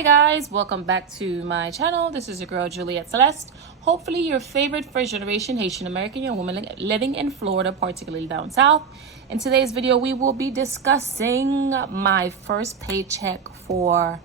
Hi guys, welcome back to my channel. This is your girl Juliette Celeste. Hopefully your favorite first generation Haitian American young woman living in Florida, particularly down south. In today's video we will be discussing my first paycheck for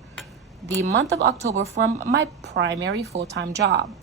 the month of October from my primary full-time job.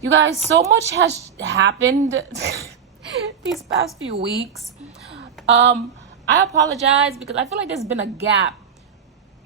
You guys, so much has happened these past few weeks. I apologize because I feel like there's been a gap.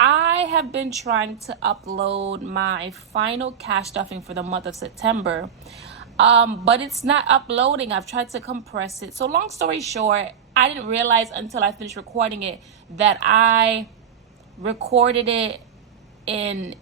I have been trying to upload my final cash stuffing for the month of September, but it's not uploading. I've tried to compress it. So long story short, I didn't realize until I finished recording it that I recorded it in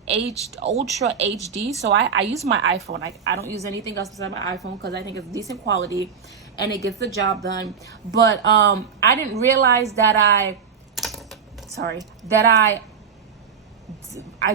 ultra HD. So I use my iPhone. I don't use anything else besides my iPhone because I think it's decent quality and it gets the job done. But I didn't realize that I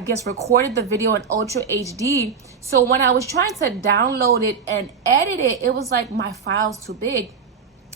guess recorded the video in ultra HD. So when I was trying to download it and edit it, it was like my file's too big.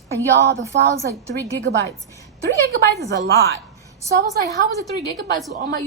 And y'all, the file is like 3 gigabytes. 3 gigabytes is a lot. So I was like, how is it 3 gigabytes? All my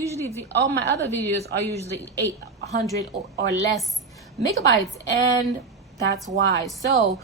other videos are usually 800 or less megabytes, and that's why. So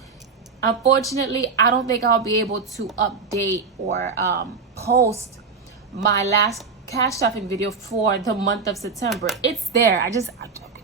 unfortunately, I don't think I'll be able to update or post my last cash stuffing video for the month of September. It's there. I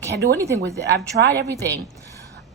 can't do anything with it. I've tried everything.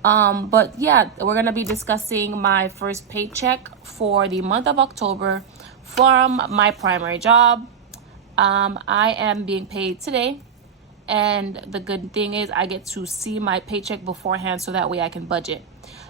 But yeah, we're gonna be discussing my first paycheck for the month of October from my primary job. I am being paid today, and the good thing is I get to see my paycheck beforehand so that way I can budget.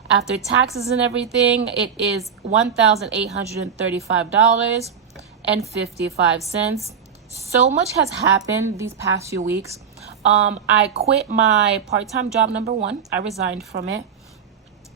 After taxes and everything, it is $1,835.55. So much has happened these past few weeks. I quit my part-time job number 1. I resigned from it.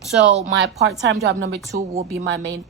So my part-time job number 2 will be my main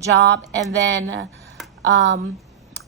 job. And then I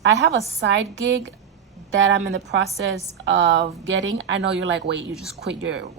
have a side gig that I'm in the process of getting. I know you're like, wait, you just quit your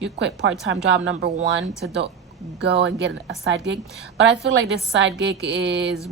you quit part-time job number 1 to go and get a side gig. But I feel like this side gig is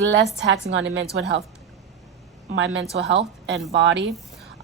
less taxing on my mental health and body.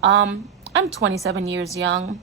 I'm 27 years young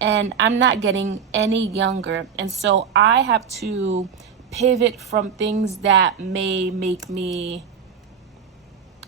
and I'm not getting any younger, and so I have to pivot from things that may make me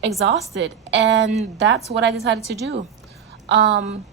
exhausted, and that's what I decided to do. Am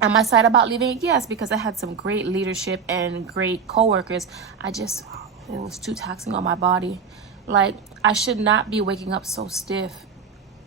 I sad about leaving it? Yes, because I had some great leadership and great coworkers. It was too taxing on my body. Like, I should not be waking up so stiff.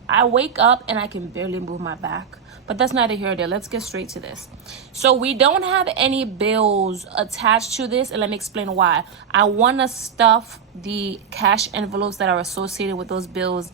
I wake up and I can barely move my back, but that's neither here nor there. Let's get straight to this. So we don't have any bills attached to this, and let me explain why. I want to stuff the cash envelopes that are associated with those bills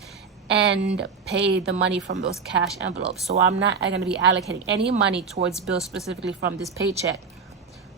and pay the money from those cash envelopes. So I'm going to be allocating any money towards bills specifically from this paycheck.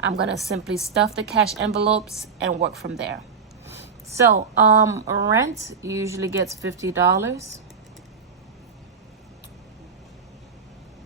I'm going to simply stuff the cash envelopes and work from there. So rent usually gets $50.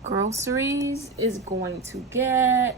Groceries is going to get,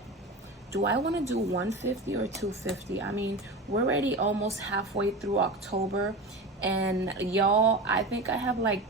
do I want to do $150 or $250? I mean, we're already almost halfway through October, and y'all, I think I have like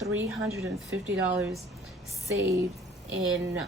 $350 saved in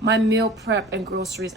my meal prep and groceries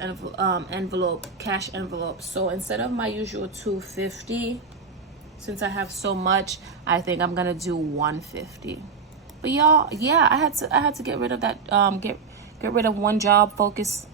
cash envelope. So instead of my usual $250, since I have so much, I think I'm gonna do $150. But y'all, yeah, I had to get rid of that, get rid of one job, focus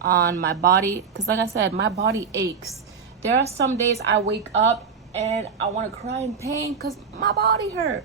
on my body, because like I said, my body aches. There are some days I wake up and I want to cry in pain because my body hurt,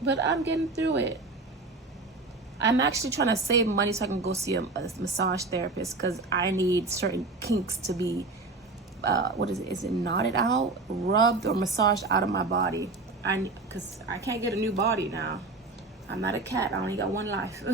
but I'm getting through it. I'm actually trying to save money so I can go see a massage therapist, because I need certain kinks to be is it knotted out, rubbed, or massaged out of my body. Because I can't get a new body now. I'm not a cat. I only got one life.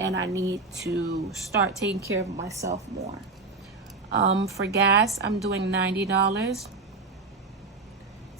And I need to start taking care of myself more. For gas, I'm doing $90.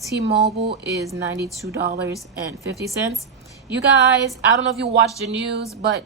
T-Mobile is $92.50. You guys, I don't know if you watched the news, but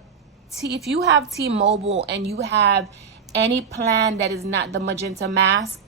if you have T-Mobile and you have any plan that is not the Magenta Max,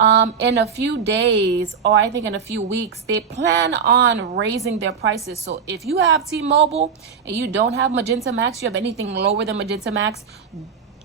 In a few days, or I think in a few weeks, they plan on raising their prices. So if you have T-Mobile and you don't have Magenta Max, you have anything lower than Magenta Max,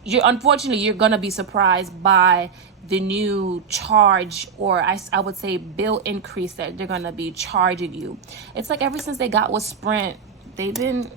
unfortunately you're gonna be surprised by the new charge, or I would say bill increase that they're gonna be charging you. It's like ever since they got with Sprint, they've been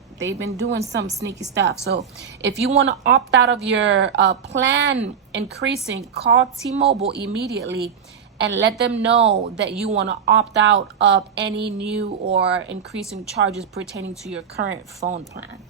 doing some sneaky stuff. So if you want to opt out of your plan increasing, call T-Mobile immediately and let them know that you want to opt out of any new or increasing charges pertaining to your current phone plan.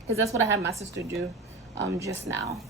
Because that's what I had my sister do just now.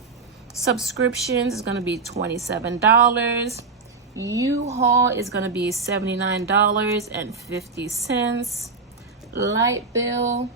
Subscriptions is going to be $27. U-Haul is going to be $79.50. Light bill,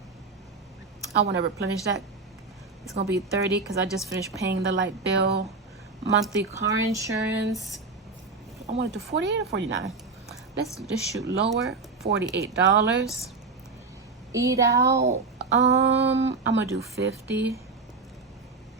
I want to replenish that. It's going to be $30 because I just finished paying the light bill. Monthly car insurance, I want to do $48 or $49. Let's just shoot lower, $48. Eat out, I'm going to do $50.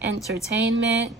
Entertainment,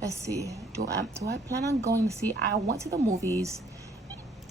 let's see, do I plan on going to see, I went to the movies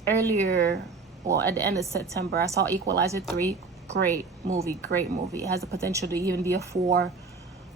earlier, well, at the end of September. I saw Equalizer 3. Great movie. It has the potential to even be a 4.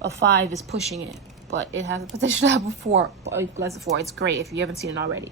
A 5 is pushing it, but it has the potential to have a 4. Equalizer 4. It's great if you haven't seen it already.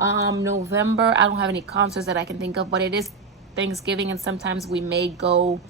November, I don't have any concerts that I can think of, but it is Thanksgiving, and sometimes we may go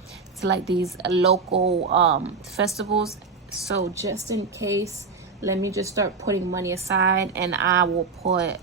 to like these local festivals. So just in case, let me just start putting money aside, and I will put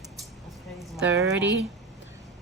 30.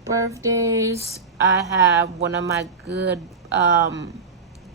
Birthdays, I have one of my good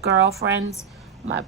girlfriends. My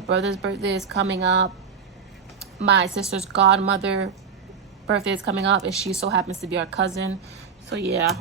brother's birthday is coming up. My sister's godmother birthday is coming up, and she so happens to be our cousin. So yeah,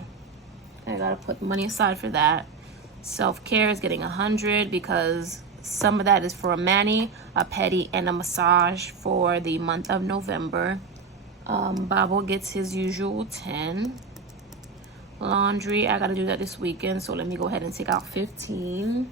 I gotta put money aside for that. Self-care is getting 100 because some of that is for a mani, a pedi, and a massage for the month of November. Babo gets his usual 10. Laundry, I gotta do that this weekend, so let me go ahead and take out 15.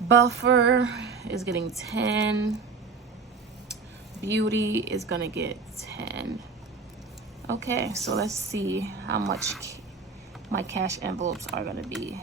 Buffer is getting 10. Beauty is gonna get 10. Okay, so let's see how much my cash envelopes are gonna be.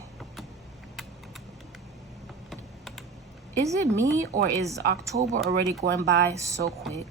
Is it me, or is October already going by so quick?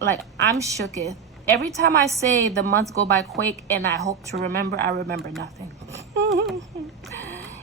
Like, I'm shooketh. Every time I say the months go by quick and I hope to remember, I remember nothing.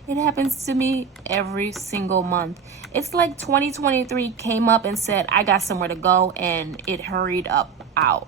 It happens to me every single month. It's like 2023 came up and said, I got somewhere to go, and it hurried up out.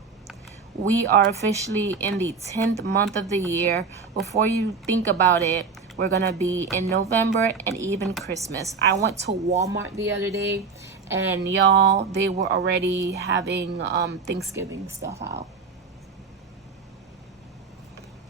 We are officially in the 10th month of the year. Before you think about it, we're gonna be in November and even Christmas. I went to Walmart the other day, and y'all, they were already having Thanksgiving stuff out.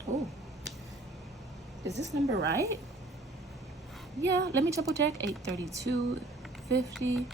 Oh, is this number right? Yeah, let me double check. 832.50.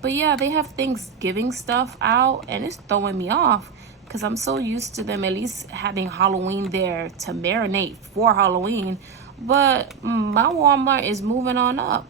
But yeah, they have Thanksgiving stuff out, and it's throwing me off because I'm so used to them at least having Halloween there to marinate for Halloween. But my Walmart is moving on up.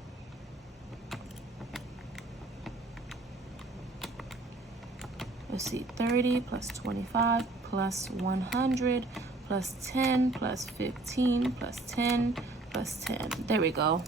Let's see, 30 plus 25 plus 100 plus 10 plus 15 plus 10 plus 10. There we go.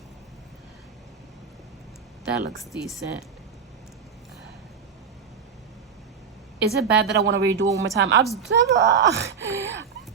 That looks decent. Is it bad that I want to redo it one more time? I'll just...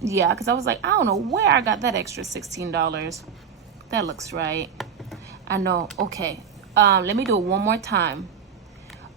Yeah, because I was like, I don't know where I got that extra $16. That looks right. I know. Okay. Let me do it one more time.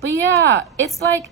But yeah, it's like...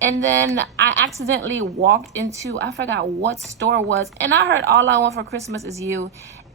And then I accidentally walked into, I forgot what store it was, and I heard All I Want for Christmas Is You,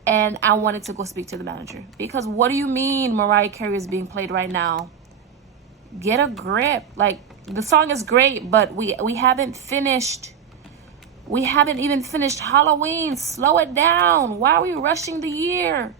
and I wanted to go speak to the manager. Because what do you mean Mariah Carey is being played right now? Get a grip. Like, the song is great, but we haven't finished. We haven't even finished Halloween. Slow it down. Why are we rushing the year?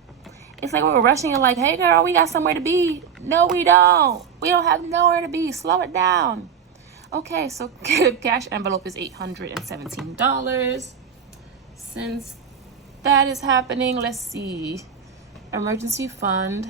It's like we were rushing and like, hey girl, we got somewhere to be. No, we don't. We don't have nowhere to be. Slow it down. Okay, so cash envelope is $817. Since that is happening, let's see. Emergency fund.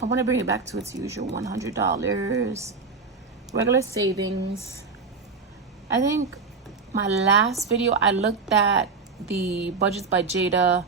I want to bring it back to its usual $100. Regular savings. I think my last video I looked at the Budgets by Jada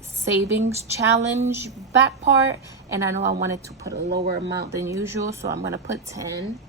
savings challenge back part, and I know I wanted to put a lower amount than usual, so I'm gonna put 10.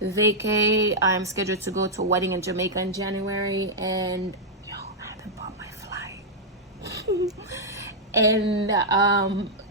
Vacay, I'm scheduled to go to a wedding in Jamaica in January, and yo, I haven't bought my flight. And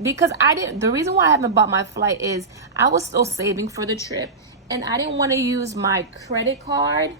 because the reason why I haven't bought my flight is I was still saving for the trip, and I didn't want to use my credit card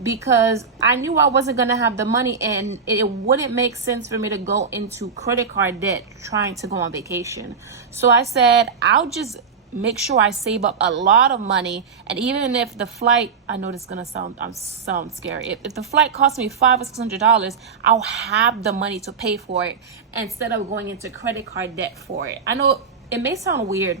because I knew I wasn't going to have the money, and it wouldn't make sense for me to go into credit card debt trying to go on vacation. So I said, I'll just make sure I save up a lot of money, and even if the flight, I know this is going to sound scary. If the flight costs me $500 or $600, I'll have the money to pay for it instead of going into credit card debt for it. I know it may sound weird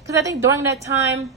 because I think during that time,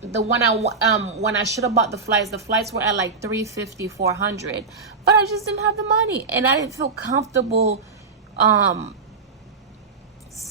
when I should have bought the flights were at like $350, $400, but I just didn't have the money, and I didn't feel comfortable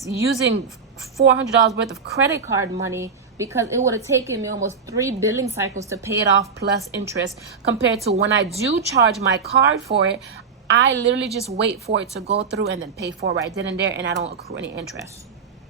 using $400 worth of credit card money because it would have taken me almost 3 billing cycles to pay it off plus interest, compared to when I do charge my card for it, I literally just wait for it to go through and then pay for it right then and there, and I don't accrue any interest.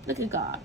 Look at God.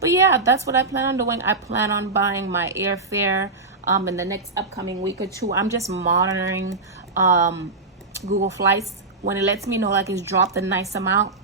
But yeah, that's what I plan on doing. I plan on buying my airfare in the next upcoming week or two. I'm just monitoring Google Flights. When it lets me know like it's dropped a nice amount,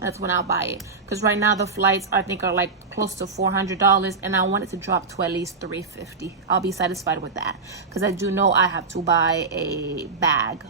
that's when I'll buy it. Because right now the flights I think are like close to $400, and I want it to drop to at least $350. I'll be satisfied with that because I do know I have to buy a bag,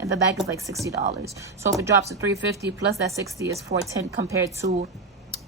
and the bag is like $60. So if it drops to $350 plus that $60 is $410, compared to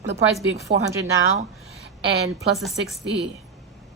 the price being $400 now, and plus the $60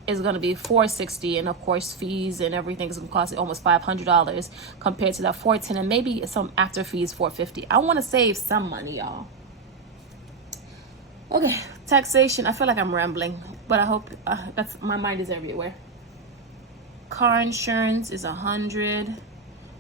is going to be $460, and of course fees and everything is going to cost almost $500 compared to that $410, and maybe some after fees $450. I want to save some money, y'all. Okay, taxation. I feel like I'm rambling, but I hope that's my mind is everywhere. Car insurance is $100.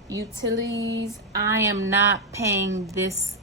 Utilities, I am not paying this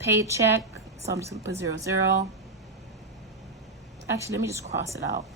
paycheck, so I'm just gonna put 00. Actually, let me just cross it out.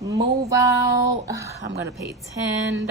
Move out, I'm gonna pay $10.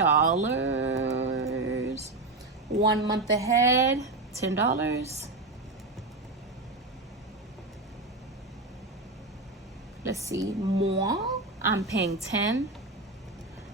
1 month ahead, $10. Let's see, more, I'm paying 10.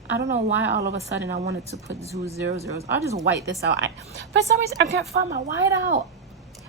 I don't know why all of a sudden I wanted to put 2 I'll just white this out. For some reason I can't find my white out.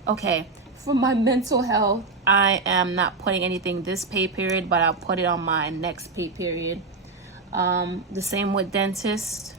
Okay, for my mental health, I am not putting anything this pay period, but I'll put it on my next pay period. The same with dentist,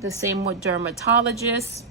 the same with dermatologist,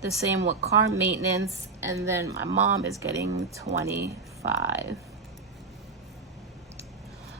the same with car maintenance, and then my mom is getting 25.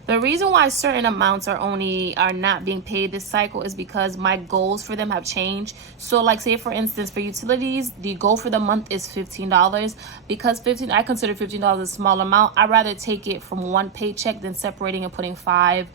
The reason why certain amounts are not being paid this cycle is because my goals for them have changed. So like say for instance for utilities, the goal for the month is $15. Because I consider $15 a small amount. I'd rather take it from one paycheck than separating and putting 5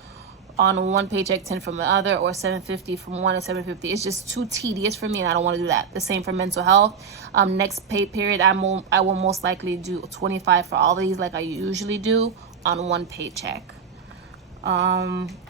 on one paycheck, 10 from the other, or $750 from one and $750. It's just too tedious for me, and I don't want to do that. The same for mental health. Next pay period, I will most likely do 25 for all of these like I usually do on one paycheck.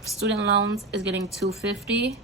Student loans is getting $250.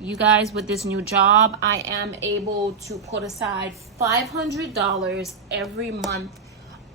You guys, with this new job, I am able to put aside $500 every month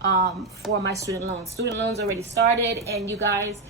for my student loans. Student loans already started, and you guys,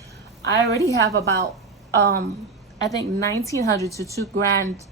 I already have about I think $1,900 to $2,000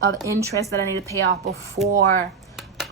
of interest that I need to pay off before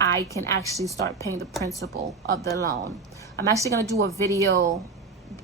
I can actually start paying the principal of the loan. I'm actually going to do a video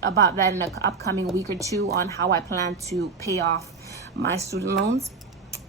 about that in the upcoming week or two on how I plan to pay off my student loans,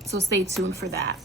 so stay tuned for that.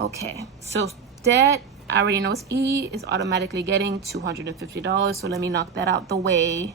Okay, so debt, I already know it's E, is automatically getting $250, so let me knock that out the way.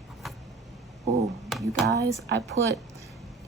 Oh, you guys, I put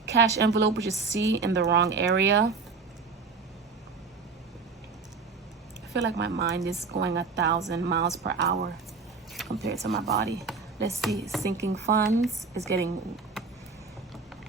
cash envelope, which is C, in the wrong area. I feel like my mind is going 1,000 miles per hour compared to my body. Let's see, sinking funds is getting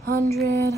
100,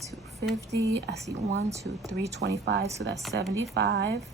250. I see 1, 2, 3, 25, so that's 75.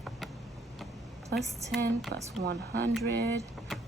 Plus 10, plus 100,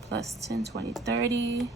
plus 10, 20, 30,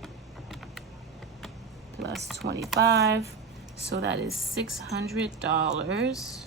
plus 25. So that is $600.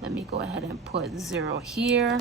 Let me go ahead and put 0 here.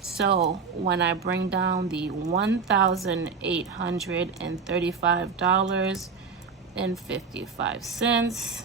So when I bring down the $1,835.55,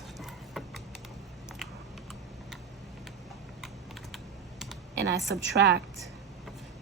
and I subtract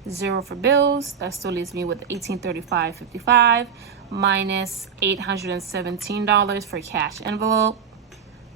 0 for bills, that still leaves me with $1,835.55 minus $817 for cash envelope.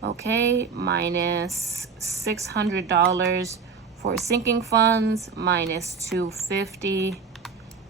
Okay, minus $600 for sinking funds, minus $250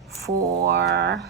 for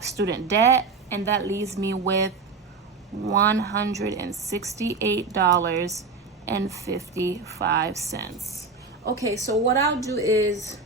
student debt, and that leaves me with $168.55. Okay, so what I'll do is,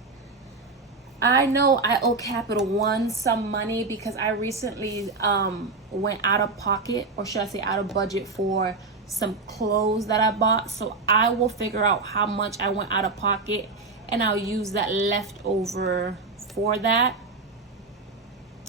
I know I owe Capital One some money because I recently went out of pocket, or should I say out of budget, for some clothes that I bought. So I will figure out how much I went out of pocket and I'll use that leftover for that.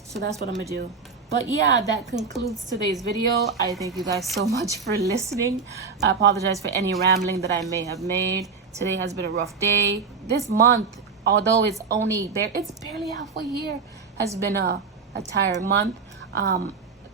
So that's what I'm gonna do. But yeah, that concludes today's video. I thank you guys so much for listening. I apologize for any rambling that I may have made. Today has been a rough day. This month, although it's barely halfway here, has been a tiring month.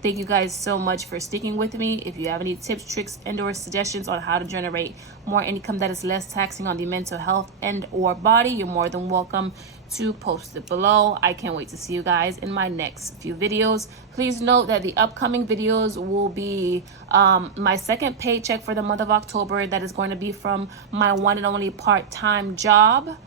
Thank you guys so much for sticking with me. If you have any tips, tricks, and/or suggestions on how to generate more income that is less taxing on the mental health and/or body, you're more than welcome to post it below. I can't wait to see you guys in my next few videos. Please note that the upcoming videos will be my second paycheck for the month of October. That is going to be from my one and only part-time job.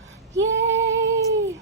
Yay!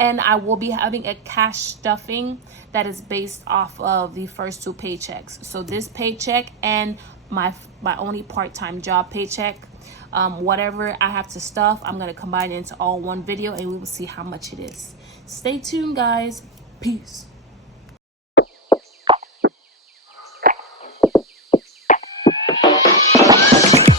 And I will be having a cash stuffing that is based off of the first 2 paychecks. So this paycheck and my only part-time job paycheck, whatever I have to stuff, I'm going to combine it into all one video, and we will see how much it is. Stay tuned, guys. Peace.